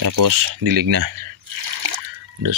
Tapos dilig na. 2,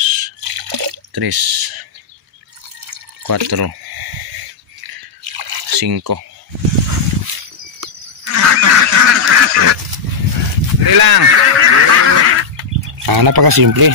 3, 4, 5. Dali lang. Napakasimple.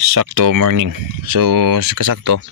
Sakto morning. So kasakto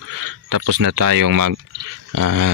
tapos na tayong mag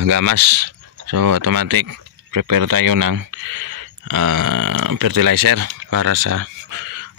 gamas. So automatic prepare tayo ng fertilizer para sa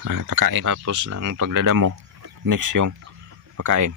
pagkain. Tapos ng pagdadamo next yung pagkain.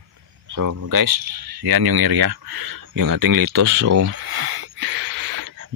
So guys, yan yung area, yung ating litos. So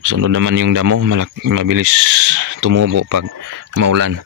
sunod naman yung damo, mabilis tumubo pag maulan.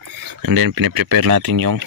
And then piniprepare natin yung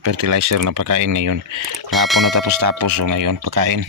fertilizer na pagkain ngayon. Kahapon na tapos. So ngayon pagkain,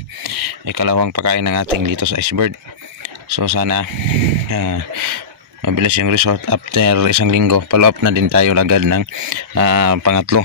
ikalawang pagkain ng ating litos iceberg. So sana mabilis yung result. After isang linggo, follow up na din tayo agad ng pangatlo.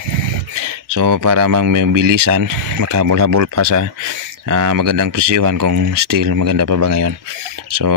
So para mabilisan, makahabol-habol pa sa magandang presyuhan kung still maganda pa ba ngayon. So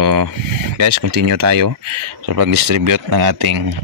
guys, continue tayo sa pag-distribute ng ating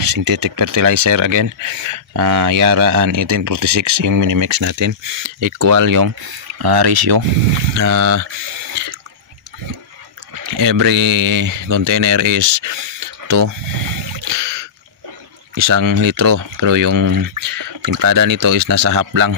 synthetic fertilizer again. Yaraan 1846 yung minimix natin, equal yung ratio. Every container is 1 litro, pero yung timplada nito is nasa half lang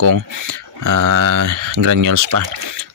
kung granules pa.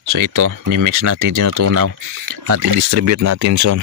So ito, ni-mix natin, tinutunaw at i-distribute natin. So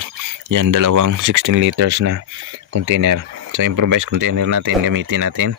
yan, dalawang 16 liters na container. So improvised container natin, gamitin natin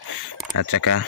at saka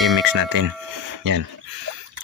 i-mix natin. Yan,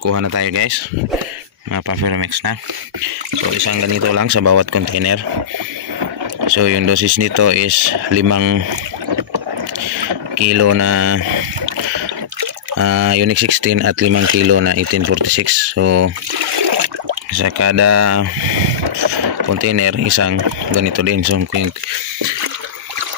kuha na tayo guys, mga pa-mix na. So isang ganito lang sa bawat container. So yung dosis nito is 5 kilo na Unique 16 at 5 kilo na 1846. So sa kada container isang ganito din. So kung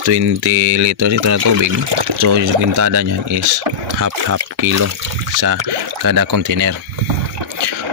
20 liters ito na tubig, so yung pintada niya is half kilo sa kada container.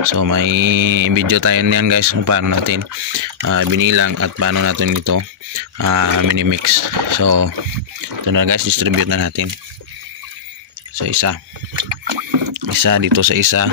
So may video tayo niyan guys kung paano natin binilang at paano natin ito minimix. So ito na guys, distribute na natin. So isa dito sa isa,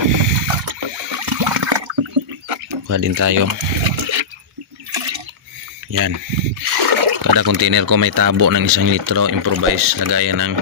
kuha din tayo. Yan, kada container ko may tabo ng 1 litro, improvised lagayan ng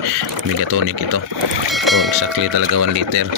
Megatonic ito. So exactly talaga 1 liter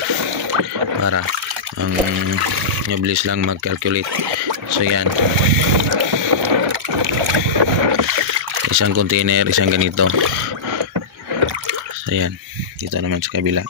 para ang mabilis lang mag-calculate. So yan, isang container, isang ganito. So yan, dito naman sa kabila.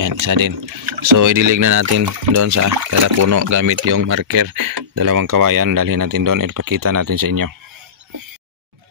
Yan, isa din. So idilig na natin doon sa kada puno gamit yung marker, 2 kawayan. Dalhin natin doon, ipakita natin sa inyo.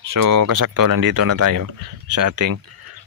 So kasakto, nandito na tayo sa ating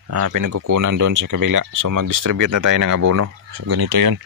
pinagkukunan doon sa kabila. So mag-distribute na tayo ng abono. So ganito yun.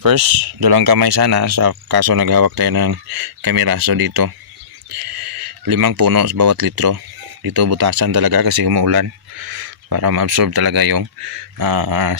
First, 2 kamay sana, sa kaso naghawak tayo ng camera. So dito 5 puno sa bawat litro. Dito butasan talaga kasi umuulan para ma-absorb talaga yung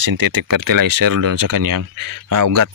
synthetic fertilizer doon sa kanyang ugat.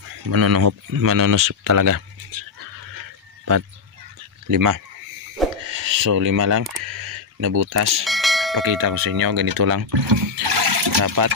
Manunusop talaga. But 5. So 5 lang nabutas. Pakita ko sa inyo, ganito lang dapat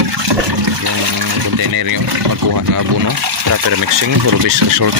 yung container yung magkuha ng abono. Proper mixing for best result.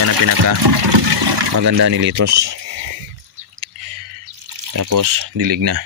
Yan ang pinaka maganda ni litos. Tapos dilig na.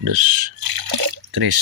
2, 3,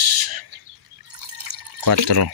4, 5.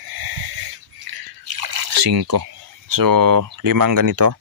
So 5 ganito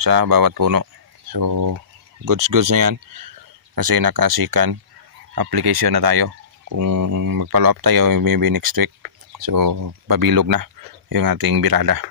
sa bawat puno. So goods na yan kasi nakasikan application na tayo. Kung mag-follow up tayo maybe next week, so babilog na yung ating birada.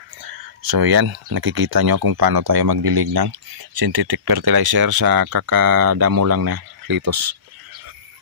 So yan, nakikita nyo kung paano tayo magdilig ng synthetic fertilizer sa kakadamo lang na litos.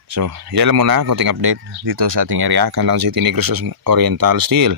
So yan lang muna, konting update dito sa ating area, Canlaon City, Negros Oriental. Still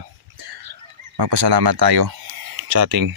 magpasalamat tayo sa ating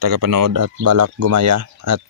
tagapanood at balak gumaya at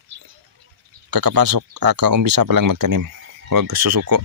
kakapasok, kaumpisa pa lang magtanim. Huwag susuko,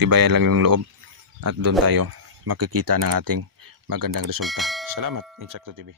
tibayan lang yung loob at doon tayo makikita ng ating magandang resulta. Salamat, Insakto TV.